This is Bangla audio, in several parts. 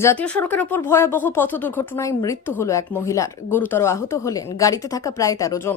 জাতীয় সড়কের ওপর ভয়াবহ পথ দুর্ঘটনায় মৃত্যু হলো এক মহিলার। গুরুতর আহত হলেন গাড়িতে থাকা প্রায় 13 জন।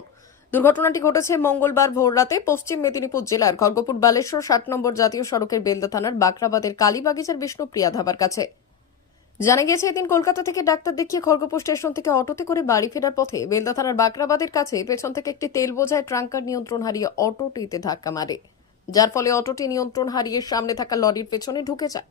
দুর্ঘটনাটি ঘটেছে মঙ্গলবার ভোররাতে পশ্চিম মেদিনীপুর জেলার খড়গপুর বালেশ্বর 60 নম্বর জাতীয় সড়কের বেলদা থানার বাকরাবাদের কালীবাগিচার বিষ্ণুপ্রিয়া ধাবার কাছে। জানা গিয়েছে, এদিন কলকাতা থেকে ডাক্তার দেখিয়ে খড়গপুর স্টেশন থেকে অটোতে করে বাড়ি ফেরার পথে বেলদা থানার বাকরাবাদের কাছে পেছন থেকে একটি তেল বোঝাই ট্রাঙ্কার নিয়ন্ত্রণ হারিয়ে অটোটিতে ধাক্কা মারে, যার ফলে অটোটি নিয়ন্ত্রণ হারিয়ে সামনে থাকা লরির পেছনে ঢুকে যায়।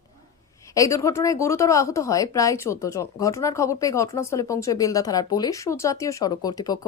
এই দুর্ঘটনায় গুরুতর আহত হয় প্রায় 14 জন। ঘটনার খবর পেয়ে ঘটনাস্থলে পৌঁছয় বেলদা থানার পুলিশ ও জাতীয় সড়ক কর্তৃপক্ষ।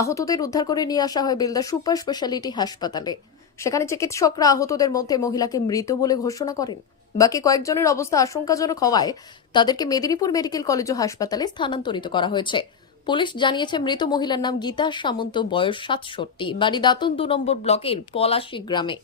আহতদের উদ্ধার করে নিয়ে আসা হয় বেলদা সুপার স্পেশালিটি হাসপাতালে। সেখানে চিকিৎসকরা আহতদের মধ্যে মহিলাকে মৃত বলে ঘোষণা করেন। বাকি কয়েকজনের অবস্থা আশঙ্কাজনক হওয়ায় তাদেরকে মেদিনীপুর মেডিকেল কলেজ ও হাসপাতালে স্থানান্তরিত করা হয়েছে। পুলিশ জানিয়েছে, মৃত মহিলার নাম গীতা সামন্ত, বয়স 67, বাড়ি দাতুন 2 নম্বর ব্লকের পলাশী গ্রামে।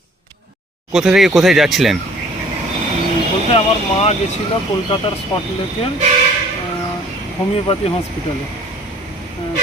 কোথা থেকে কোথায় যাচ্ছিলেন? বলতে আমার মা গেছিল কলকাতার সল্টলেকের হোমিওপ্যাথি হসপিটালে।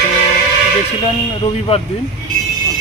তো গেছিলেন রবিবার দিন,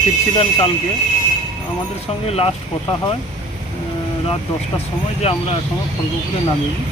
ফিরছিলেন কালকে। আমাদের সঙ্গে লাস্ট কথা হয় রাত 10টার সময় যে আমরা এখনও খড়গপুরে নামিনি।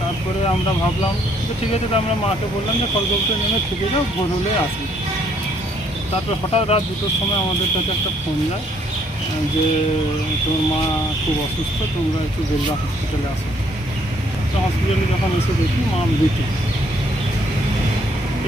তারপরে আমরা ভাবলাম যে ঠিক আছে, তো আমরা মাকে বললাম যে খড়গপুরে নেমে থেকে যাও, ভোর হলে আসি। তারপরে হঠাৎ রাত 2টোর সময় আমাদের কাছে একটা ফোন যায় যে তোমার মা খুব অসুস্থ, তোমরা একটু বেলদা হসপিটালে আসো। তো হসপিটালে যখন এসে দেখি মা মৃত।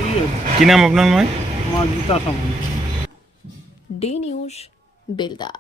এই আর কি নাম আপনার মায়ের? মা গীতা সামন্ত। D news, Belda.